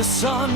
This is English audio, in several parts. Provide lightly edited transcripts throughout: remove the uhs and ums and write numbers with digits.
the sun,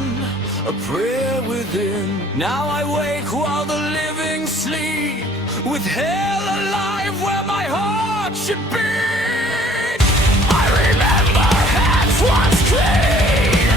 a prayer within. Now I wake while the living sleep, with hell alive where my heart should beat. I remember hands once clean,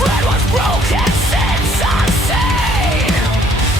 bread was broken, sins unseen,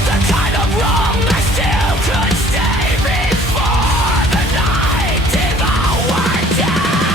the kind of wrong I still could stay before the night devoured down.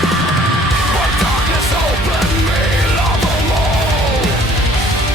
When darkness opened me, love alone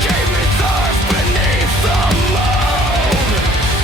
gave me thirst beneath the moon,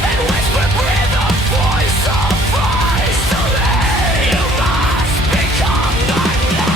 and whispered with a voice of ice, today you must become alive.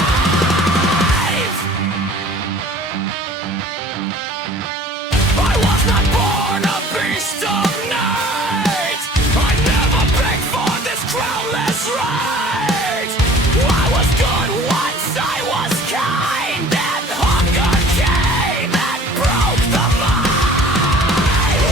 I was not born a beast of night, I never begged for this crownless rite. I was good once, I was kind, then hunger came and broke the mind.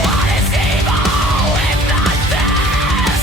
What is evil if not this?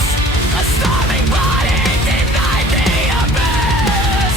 A starving body denied the abyss.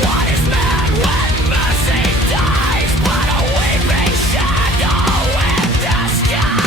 What is man when mercy dies but a weeping shadow in the sky?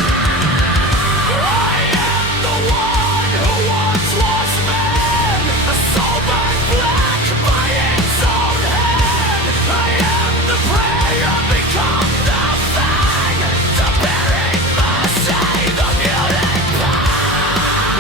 I am the one who once was man, a soul burned black by its own hand. I am the prey, I become the fang, the buried mercy, the muted pain.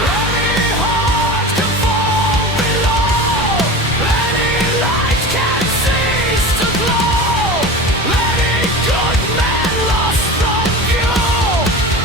Any heart can fall below, any light can cease to glow, any good man lost from view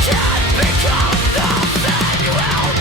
can become the thing you love.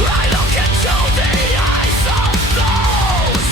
I look into the eyes of those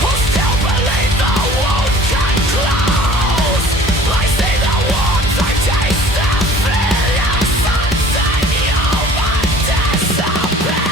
who still believe the wound can close. I see the warmth, I taste the fear, your sons and human disobey.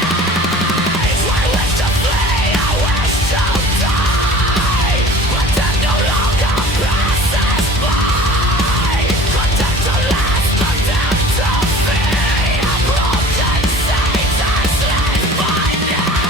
I wish to flee, I wish to die, but death no longer passes by. Condemned to last, condemned to fear, a broken saint enslaved by night.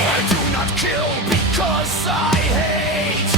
I do not kill because I hate,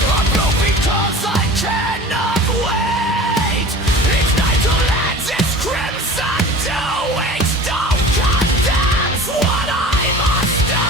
I blow because I cannot wait. Each night to let its crimson doings don't condemns what I must do.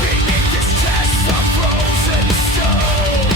Beneath this chest of frozen stone,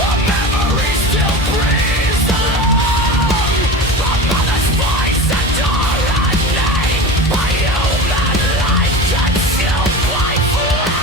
a memory still breathes alone. A mother's voice adore a name, a human life consumed by flame.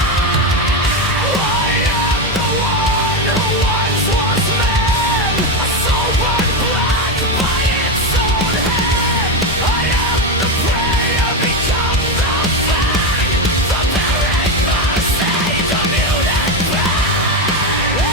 I am the one who once was man, a soul burned black by its own hand. I am the prey, I become the fang, the buried mercy, the muted pain.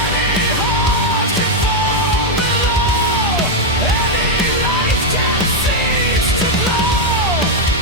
Any heart can fall below, any light can cease to glow,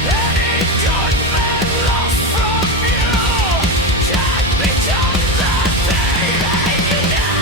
any good man lost from you can become the thing you know.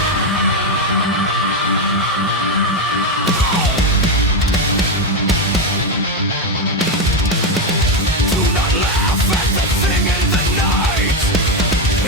Do not laugh at the thing in the night,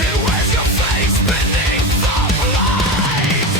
it wears your face beneath the blight.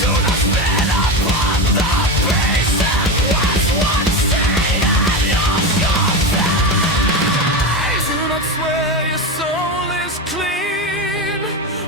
Do not spit upon the beast that was once seen in your face. Do not swear your soul is clean,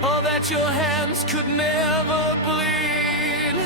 or that your hands could never bleed.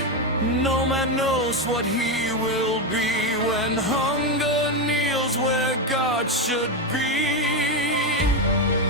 No man knows what he will be when hunger kneels where God should be.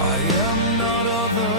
I am not other